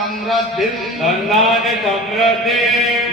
समृद्धिं धन्धान्य समृद्धि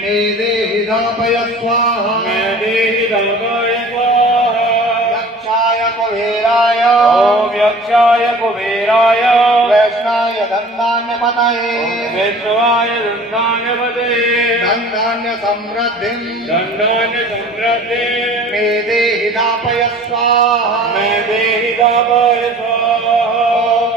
मे देहि दापय स्वाहा मैं देहि दापय स्वाहा यक्षाय कुबेराय ओम यक्षाय कुबेराय वैष्णाय धन्धान्यपतये वैष्णवाय धन्धान्यपतये धन्धान्य समृद्धिं धन्धान्य समृद्धि मे देहि दापय स्वाहा मैं देहि दापय स्वाहा ओम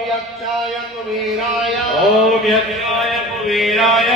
यक्षाय कुबेराय ओम यक्षाय कुबेराय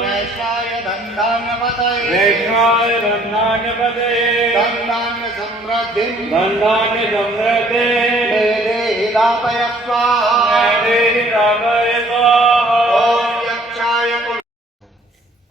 वैष्णाय धन्धान्यपतये वैष्णवाय धन्धान्यपतये धन्धान्य समृद्धिं धन्धान्य समृद्धि मे देहि दापय स्वाहा मैं देहि दापय स्वाहा ओम यक्षाय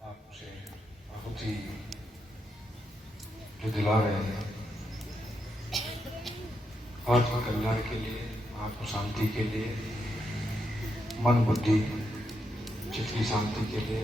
आपसे आहुति जो दिला रहे हैं आत्म कल्याण के लिए, आत्म शांति के लिए, मन बुद्धि चित्त की शांति के लिए,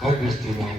घर गृहस्थी में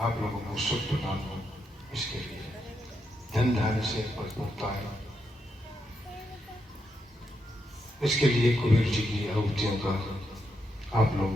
आप लोगों को सुख प्रदान हो, इसके लिए धन धान्य से परिपूर्णता है। इसके लिए कुबेर जी की आहुतियों का आप लोग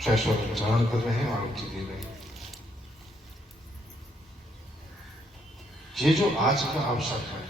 सहस्त्र उच्चारण कर रहे हैं, आहुति दे रहे हैं। ये जो आज का अवसर है,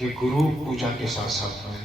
ये गुरु पूजा के साथ साथ में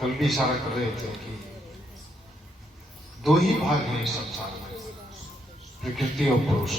कल भी इशारा कर रहे थे कि दो ही भाग हैं इस संसार में, प्रकृति और पुरुष।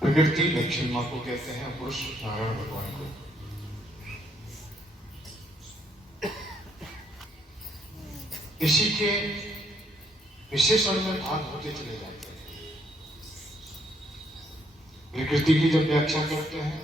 प्रकृति लक्ष्मी माँ को कहते हैं, पुरुष नारायण भगवान को। इसी के विशेषण में भाग होते चले जाते हैं। प्रकृति की जब व्याख्या करते हैं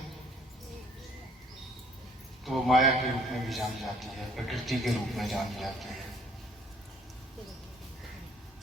तो माया के रूप में भी जानी जाती है, प्रकृति के रूप में जानी जाती है।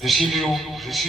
ऋषि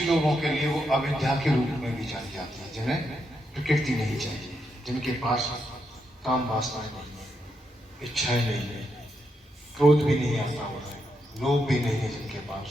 लोगों के लिए वो अविद्या के रूप में भी जानी जाती है, जिन्हें प्रकृति नहीं चाहिए, जिनके पास काम वासनाएं नहीं है, इच्छाएं नहीं है, क्रोध भी नहीं आता हो रहा है, लोभ भी नहीं है जिनके पास,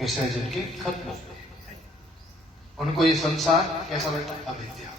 विषय जिनके खत्म हो गए, उनको ये संसार कैसा लगता है? अविद्या।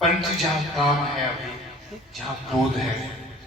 परंतु जहां काम है, अभी जहां क्रोध है,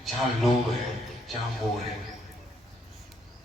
जहां लोभ है, जहां मोह है,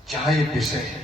जहां ये विषय है,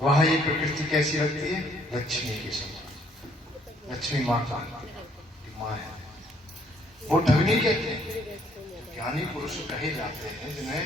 वहां ये प्रकृति कैसी लगती है? लक्ष्मी के समान। लक्ष्मी मां का मां है, वो ठगनी कहते हैं। ज्ञानी पुरुष कहे जाते हैं जिन्हें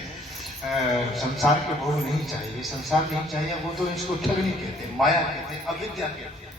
संसार के भोग नहीं चाहिए, संसार नहीं चाहिए, वो तो इसको ठगनी कहते हैं, माया कहते हैं, अविद्या कहते हैं।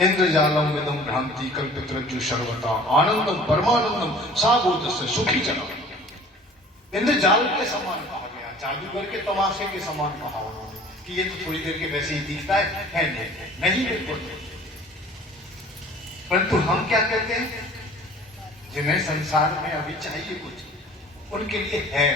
इंद्रजालम विदम भ्रांति कल्पित रज्जु सर्वता आनंदम परमानंदम साबोधस्य सुखी जन। इंद्रजाल के समान कहा गया, जादूगर के तमाशे के समान कहा उन्होंने कि ये तो थोड़ी देर के वैसे ही दिखता है नहीं बिल्कुल। परंतु हम क्या कहते हैं? जिन्हें संसार में अभी चाहिए कुछ, उनके लिए है।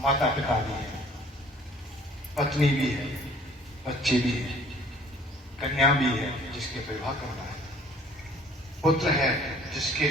माता पिता भी है, पत्नी भी है, बच्चे भी है, कन्या भी है जिसके विवाह करना है, पुत्र है जिसके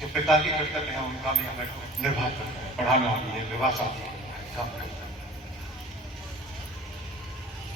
जो पिता के कर्तव्य है उनका भी हमें निर्वाह करना है, पढ़ाना भी है, विवाह शादी करना है, काम करना है।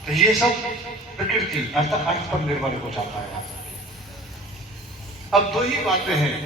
तो ये सब प्रकृति अर्थात अर्थ पर निर्भर हो जाता है। अब दो ही बातें हैं,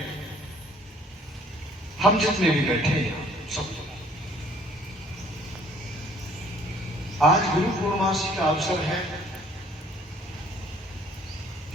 हम जितने भी बैठे हैं सब लोग, आज गुरु पूर्णमासी का अवसर है।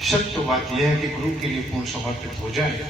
सत्य तो बात यह है कि गुरु के लिए पूर्ण समर्पित हो जाए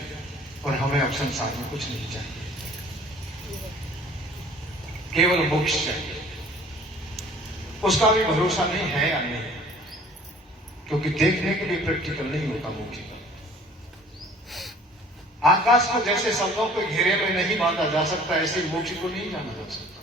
और हमें अब संसार में कुछ नहीं चाहिए, केवल मोक्ष चाहिए। उसका भी भरोसा नहीं है या नहीं, क्योंकि देखने के लिए प्रैक्टिकल नहीं होता मोक्ष। आकाश को जैसे शब्दों के घेरे में नहीं बांधा जा सकता, ऐसे मोक्ष को नहीं जाना जा सकता।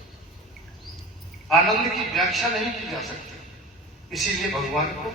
आनंद की व्याख्या नहीं की जा सकती, इसीलिए भगवान को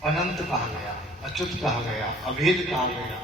अनंत कहा गया, अच्युत कहा गया, अभेद कहा गया,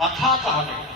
अथा कहा गया।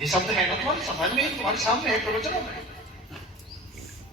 ये शब्द है ना तुम्हारी समझ में, तुम्हारे सामने है प्रवचनों में।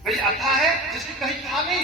भाई अथा है जिसकी कहीं था नहीं,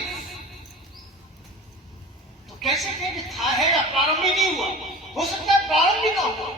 तो कैसे कहें कि था है या प्रारंभ ही नहीं हुआ? हो सकता है प्रारंभ ही ना हुआ,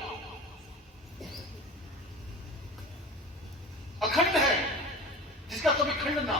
अखंड है जिसका कभी खंड ना,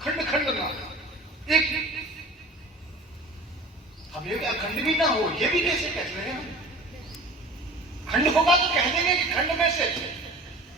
खंड खंड ना, एक अब ये अखंड भी ना हो, ये भी कैसे कह रहे हैं हम? खंड होगा तो कह देंगे कि खंड में से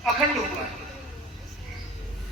अखंड हुआ है,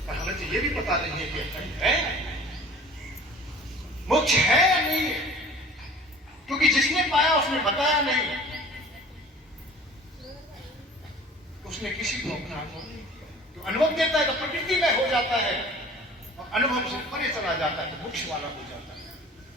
पर हमें तो ये भी पता नहीं है कि अखंड है, मोक्ष है या नहीं है, क्योंकि जिसने पाया उसने बताया नहीं, उसने किसी को अपना अनुभव नहीं किया। जो अनुभव देता है तो प्रकृति में हो जाता है और अनुभव से परे चला जाता है तो मोक्ष वाला हो जाता है,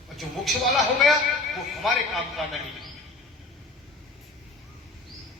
और जो मोक्ष वाला हो गया वो हमारे काम का नहीं,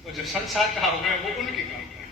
और जो संसार का हो गया वो उनके काम का।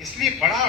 इसलिए बड़ा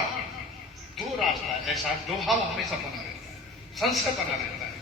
दो रास्ता ऐसा, दो भाव हमेशा बना रहता है, संस्कार बना रहता है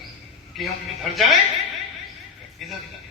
कि हम इधर जाएं इधर जाए,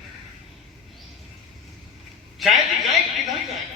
जाए तो जाए किधर जाए।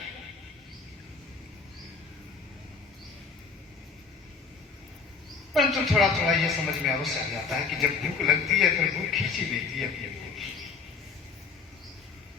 परंतु थोड़ा थोड़ा यह समझ में अवश्य आ जाता है कि जब भूख लगती है तो भूख खींची लेती है अपनी भूख,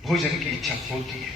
भोजन की इच्छा होती है।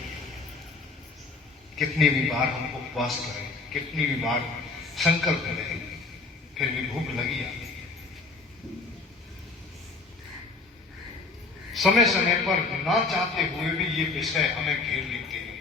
कितनी भी बार हम उपवास करें, कितनी भी बार संकल्प करें, फिर भी भूख लगी आती है। समय समय पर ना चाहते हुए भी ये विषय हमें घेर लेते हैं,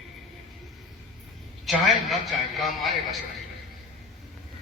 चाहे ना चाहे काम आएगा शरीर में,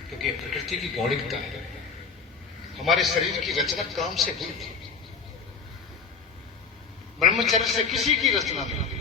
क्योंकि ये प्रकृति की गौणिकता है। हमारे शरीर की रचना काम से हुई थी, ब्रह्मचर्य से किसी की रचना नहीं हुई,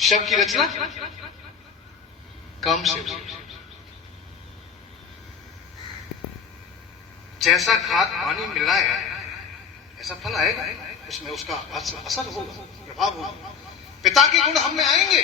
शव की रचना काम से हुई। जैसा खाद पानी मिलाए ऐसा फल आएगा, उसमें उसका असर होगा, प्रभाव होगा। पिता के गुण हम में आएंगे,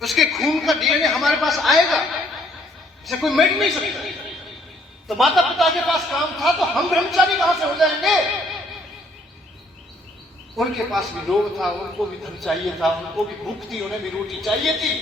उसके खून का डीएनए हमारे पास आएगा, इसे कोई मिट नहीं सकता। तो माता पिता के पास काम था तो हम ब्रह्मचारी कहां से हो जाएंगे? उनके पास भी रोग था, उनको भी धन चाहिए था, उनको भी भूख थी, उन्हें भी रोटी चाहिए थी,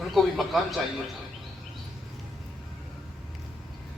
उनको भी मकान चाहिए था।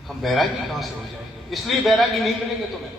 हम बैरागी कहां से हो जाएंगे? इसलिए बैरागी नहीं मिलेंगे तुम्हें।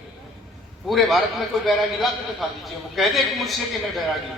पूरे भारत में कोई बैरागी ला के दिखा दीजिए, वो कह दे कि मुझसे कि मैं बैरागी हूं।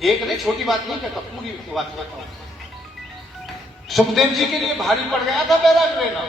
एक नहीं, छोटी बात नहीं कहता, पूरी बात कहता हूं। सुखदेव जी के लिए भारी पड़ गया था बैराग लेना।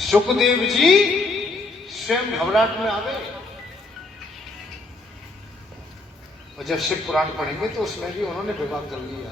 सुखदेव जी स्वयं घबराहट में आ गए, और जब शिव पुराण पढ़ेंगे तो उसमें भी उन्होंने विवाह कर लिया।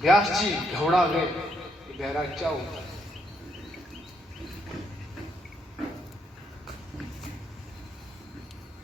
व्यास जी घबरा गए कि बैराग क्या होता है।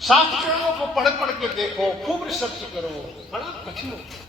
शास्त्रों को पढ़ पढ़ के देखो, खूब रिसर्च करो, बड़ा कठिन होता है।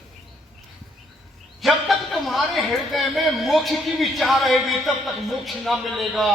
जब तक तुम्हारे हृदय में मोक्ष की भी चाह रहेगी तब तक मोक्ष ना मिलेगा।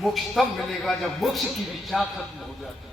मोक्ष तब मिलेगा जब मोक्ष की भी चाह खत्म हो जाती है।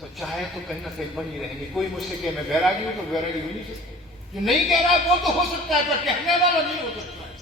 तो चाहे तो कहीं ना कहीं बनी रहेंगे। कोई मुझसे कहे मैं बैरागी हूं तो बैरागी भी नहीं सकते। जो नहीं कह रहा है वो तो हो सकता है, पर कहने वाला नहीं हो सकता है।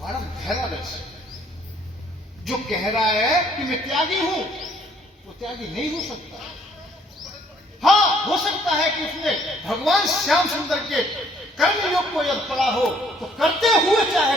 बड़ा गहरा रहस्य। जो कह रहा है कि मैं त्यागी हूं वो त्यागी नहीं हो सकता। हाँ, हो सकता है कि उसने भगवान श्याम सुंदर के कर्मयोग को यदि पढ़ा हो तो करते हुए चाहे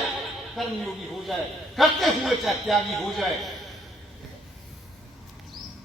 कर्मयोगी हो जाए, करते हुए चाहे त्यागी हो जाए,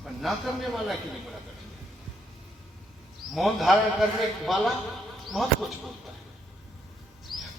पर ना करने वाला के लिए बड़ा कठिन है। मौन धारण करने वाला बहुत कुछ बोलता है,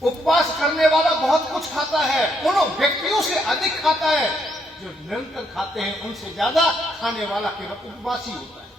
उपवास करने वाला बहुत कुछ खाता है, उन व्यक्तियों से अधिक खाता है। जो निरंतर खाते हैं उनसे ज्यादा खाने वाला केवल उपवासी होता है।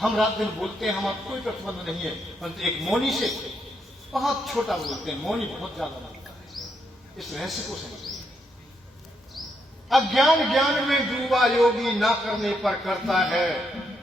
हम रात दिन बोलते हैं, हमारा कोई प्रतिबंध नहीं है, परंतु एक मौनी से बहुत छोटा बोलते हैं, मौनी बहुत ज्यादा बोलता है। इस रहस्य को समझिए। अज्ञान ज्ञान में डूबा योगी ना करने पर करता है,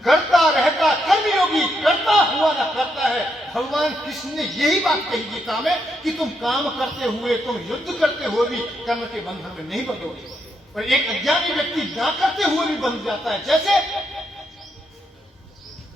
करता रहता कर्म योगी करता हुआ ना करता है। भगवान कृष्ण ने यही बात कही गीता में कि तुम काम करते हुए, तुम युद्ध करते हुए भी कर्म के बंधन में नहीं बंधोगे, पर एक अज्ञानी व्यक्ति ना करते हुए भी बंध जाता है। जैसे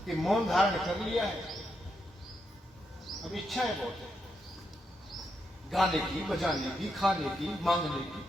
कि मौन धारण कर लिया है, अब इच्छाएं बहुत है, गाने की, बजाने की, खाने की, मांगने की।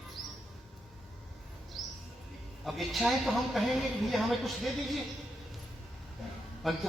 अब इच्छा है तो हम कहेंगे कि भैया हमें कुछ दे दीजिए, परंतु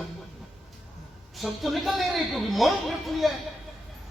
सब तो निकल नहीं रही क्योंकि मौन व्रत लिया है।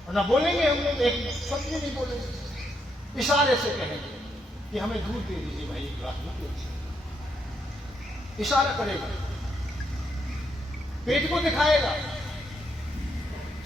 ना बोलेंगे हम लोग, एक शब्द भी नहीं बोलेंगे, इशारे से कहेंगे कि हमें दूध दे दीजिए भाई, एक गिलास दूध दे दीजिए। इशारा करेगा, पेट को दिखाएगा,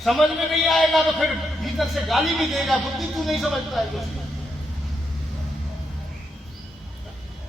समझ में नहीं आएगा तो फिर भीतर से गाली भी देगा, बुद्धि तू नहीं समझता है कुछ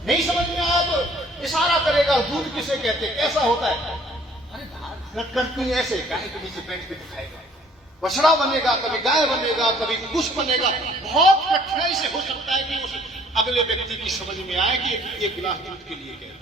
नहीं समझ में आया तो इशारा करेगा, दूध किसे कहते, कैसा होता है, अरे करती ऐसे गाय के नीचे पेट पे दिखाएगा, बछड़ा बनेगा, कभी गाय बनेगा, कभी कुछ बनेगा। बहुत कठिनाई से हो सकता है कि उस अगले व्यक्ति की समझ में आए कि ये गिलास दूध के लिए कह रहा है।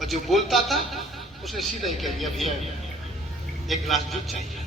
और जो बोलता था उसने सीधा ही कह दिया, भैया एक गिलास दूध चाहिए।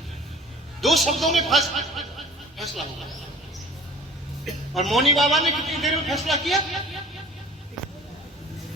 2 शब्दों में फैसला होगा। और मौनी बाबा ने कितनी देर में फैसला किया?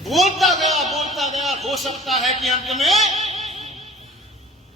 बोलता गया, हो सकता है कि अंत में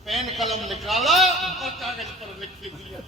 पेन कलम निकाला और कागज पर लिख के दिया।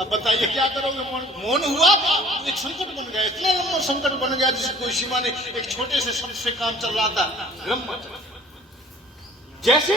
अब बताइए क्या करोगे? मौन हुआ, एक संकट बन गया, इतना लंबा संकट बन गया जिसको कोई सीमा ने, एक छोटे से शब्द से काम चल रहा था, ब्रह्म जैसे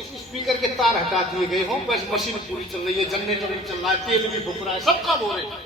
इस स्पीकर के तार हटा दिए गए हों, बस मशीन पूरी चल रही है, जनरेटर भी चल रहा है, तेल भी फूक रहा है, सब काम हो रहे हैं,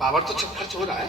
पावर तो छुप खर्च हो रहा है,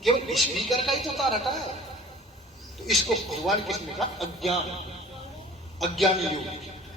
केवल स्पीकर का ही तो तार हटा है। तो इसको भगवान किसने कहा? अज्ञान, अज्ञानी लोग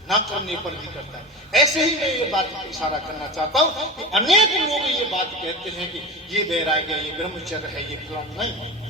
ना करने पर भी करता है। ऐसे ही मैं ये बात इशारा करना चाहता हूं कि अनेक लोग ये बात कहते हैं कि ये वैराग्य, ये ब्रह्मचर्य है, ये फलाना नहीं।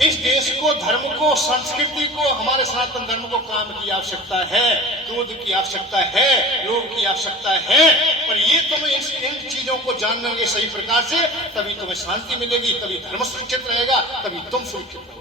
इस देश को, धर्म को, संस्कृति को, हमारे सनातन धर्म को काम की आवश्यकता है, क्रोध की आवश्यकता है, लोभ की आवश्यकता है, पर ये तुम्हें इन चीजों को जानोगे सही प्रकार से, तभी तुम्हें शांति मिलेगी, तभी धर्म सुरक्षित रहेगा, तभी तुम सुरक्षित रहोगे।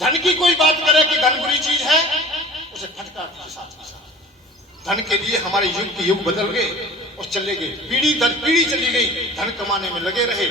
धन की कोई बात करे कि धन बुरी चीज है, उसे फटकार दीजिए साथ के साथ। धन के लिए हमारे युग बदल गए और चले गए, पीढ़ी दर पीढ़ी चली गई, धन कमाने में लगे रहे।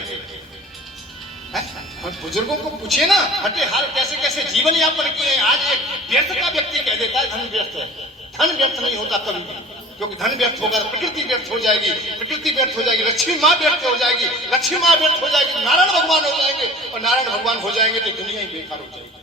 बुजुर्गों को पूछिए ना, हटे हाल कैसे कैसे जीवन यापन किए। आज एक व्यर्थ का व्यक्ति कह देता है धन व्यर्थ है। धन व्यर्थ नहीं होता कभी भी, क्योंकि धन व्यर्थ होगा तो प्रकृति व्यर्थ हो जाएगी, प्रकृति व्यर्थ हो जाएगी, लक्ष्मी माँ व्यर्थ हो जाएगी, लक्ष्मी माँ व्यर्थ हो जाएगी, नारायण भगवान हो जाएंगे, और नारायण भगवान हो जाएंगे तो दुनिया ही बेकार हो जाएगी,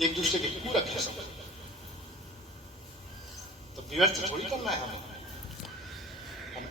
एक दूसरे के पूरा कह सकते। तो व्यर्थ थोड़ी करना है हमें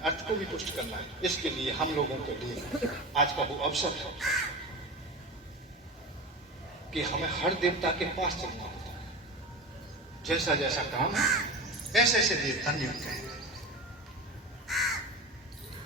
अर्थ को भी पुष्ट करना है। इसके लिए हम लोगों के लिए आज का वो अवसर है कि हमें हर देवता के पास चलना होता है। जैसा जैसा काम है ऐसे ऐसे देवता नियुक्त है।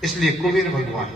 इसलिए कुबेर भगवान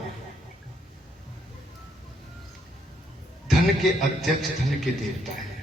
धन के अध्यक्ष, धन के देवता है।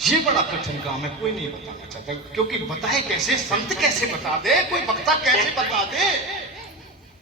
ये बड़ा कठिन काम है, कोई नहीं बताना चाहता, क्योंकि बताए कैसे, संत कैसे बता दे, कोई वक्ता कैसे बता दे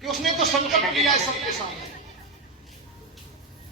कि उसने तो संकल्प लिया है सबके सामने,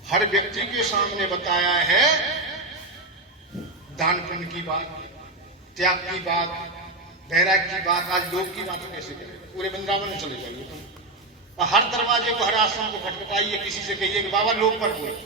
हर व्यक्ति के सामने बताया है। दान पुण्य की बात, त्याग की बात, वैराग्य की बात, आज लोग की बात कैसे करें? पूरे वृंदावन में चले जाइए तुम, और हर दरवाजे को, हर आश्रम को खटखटाइए, किसी से कहिए कि बाबा लोग पर कोई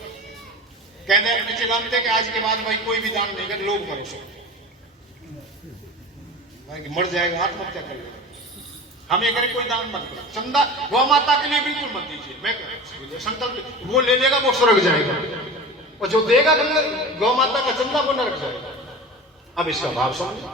कहते हैं नीचे जानते कि आज के बाद भाई कोई भी दान नहीं कर, लोग मरे सो मर जाएगा, आत्महत्या कर लेगा। हम ये करें कोई दान मत करो, चंदा गौ माता के लिए बिल्कुल मत दीजिए। मैं संकल्प, वो ले लेगा वो स्वर्ग जाएगा, और जो देगा गौ माता का चंदा वो नरक जाएगा। अब इसका भाव समझो,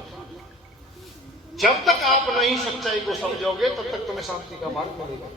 जब तक आप नहीं सच्चाई को समझोगे तब तक तुम्हें शांति का मार्ग मिलेगा।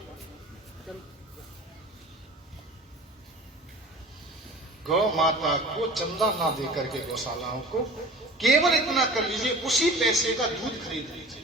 गौ माता को चंदा ना दे करके गौशालाओं को केवल इतना कर लीजिए, उसी पैसे का दूध खरीद लीजिए,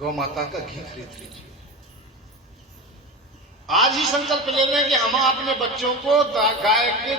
गौ माता का घी खरीद लीजिए। आज ही संकल्प ले लें कि हम अपने बच्चों को गाय के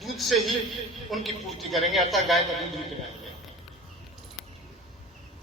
दूध से ही उनकी पूर्ति करेंगे, अतः गाय का दूध भी पिलाएंगे,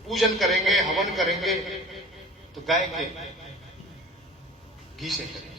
पूजन करेंगे, हवन करेंगे, तो गाय के घी से करेंगे।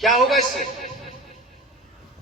क्या होगा इससे?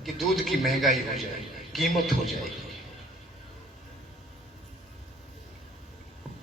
कि दूध की महंगाई हो जाएगी, कीमत हो जाएगी,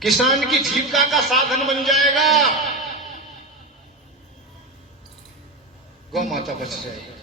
किसान की जीविका का साधन बन जाएगा, गौ माता बच जाएगी।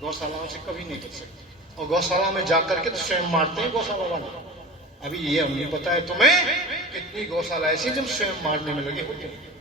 गौशालाओं से कभी नहीं कर सकते, और गौशाला में जाकर के तो स्वयं मारते हैं गौशाला वाले। अभी ये हम नहीं पता है तुम्हें, कितनी गौशाला ऐसी जब स्वयं मारने में लगे होते हैं।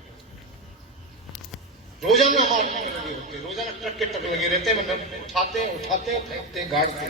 रोजाना मारने में लगे होते हैं, रोजाना ट्रक के ट्रक लगे रहते हैं, मतलब उठाते फेंकते गाड़ते।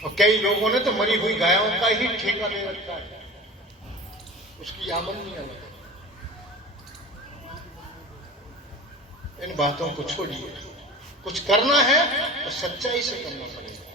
और कई लोगों ने तो मरी हुई गायों का ही ठेका ले रखा है, उसकी आमदनी अलग है। इन बातों को छोड़िए, कुछ करना है तो सच्चाई से करना पड़ेगा।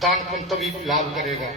दान पुण्य तभी लाभ करेगा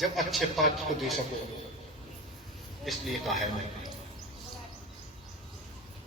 जब अच्छे पात्र को दे सको। इसलिए कहा है मैंने,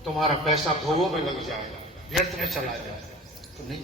तुम्हारा पैसा भोगों में लग जाए, व्यर्थ में चला जाए तो नहीं,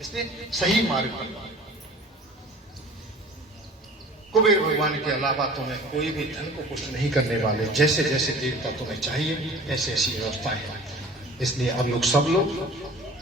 इसलिए सही मार्ग पर। कुबेर भगवान के अलावा तुम्हें कोई भी धन को पुष्ट नहीं करने वाले, जैसे जैसे देवता तुम्हें चाहिए ऐसी ऐसी व्यवस्था है। इसलिए अब लोग सब लोग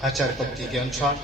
आचार्य पद्धति के अनुसार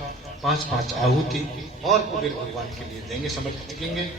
5-5 आहुति और कुबेर भगवान के लिए देंगे, समर्पित करेंगे।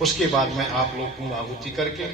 उसके बाद में आप लोग पूर्ण आहुति करके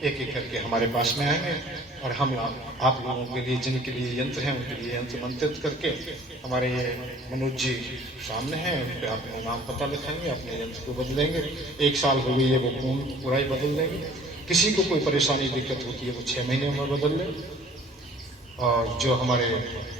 एक एक करके हमारे पास में आएंगे और हम आप लोगों के लिए, जिनके लिए यंत्र हैं उनके लिए यंत्र मंत्रित करके हमारे मनोज जी सामने हैं, उन पर अपना नाम पता लिखाएंगे, अपने यंत्र को बदलेंगे। 1 साल हो गई है वो पूरा ही बदल देंगे। किसी को कोई परेशानी दिक्कत होती है वो 6 महीने में बदल लें। और जो हमारे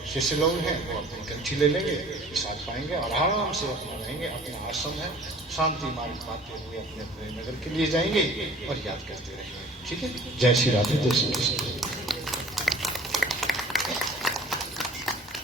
शिष्य लोग हैं वो अपनी कंठी ले लेंगे, साथ पाएंगे और आराम से अपना रहेंगे। अपना आश्रम है, शांति मार्ग पाते हुए अपने अपने नगर के लिए जाएंगे और याद करते रहेंगे। ठीक है, जय श्री राधे, जय श्री कृष्ण।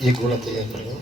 ये गोला तैयार करो,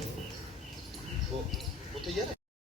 वो तैयार है।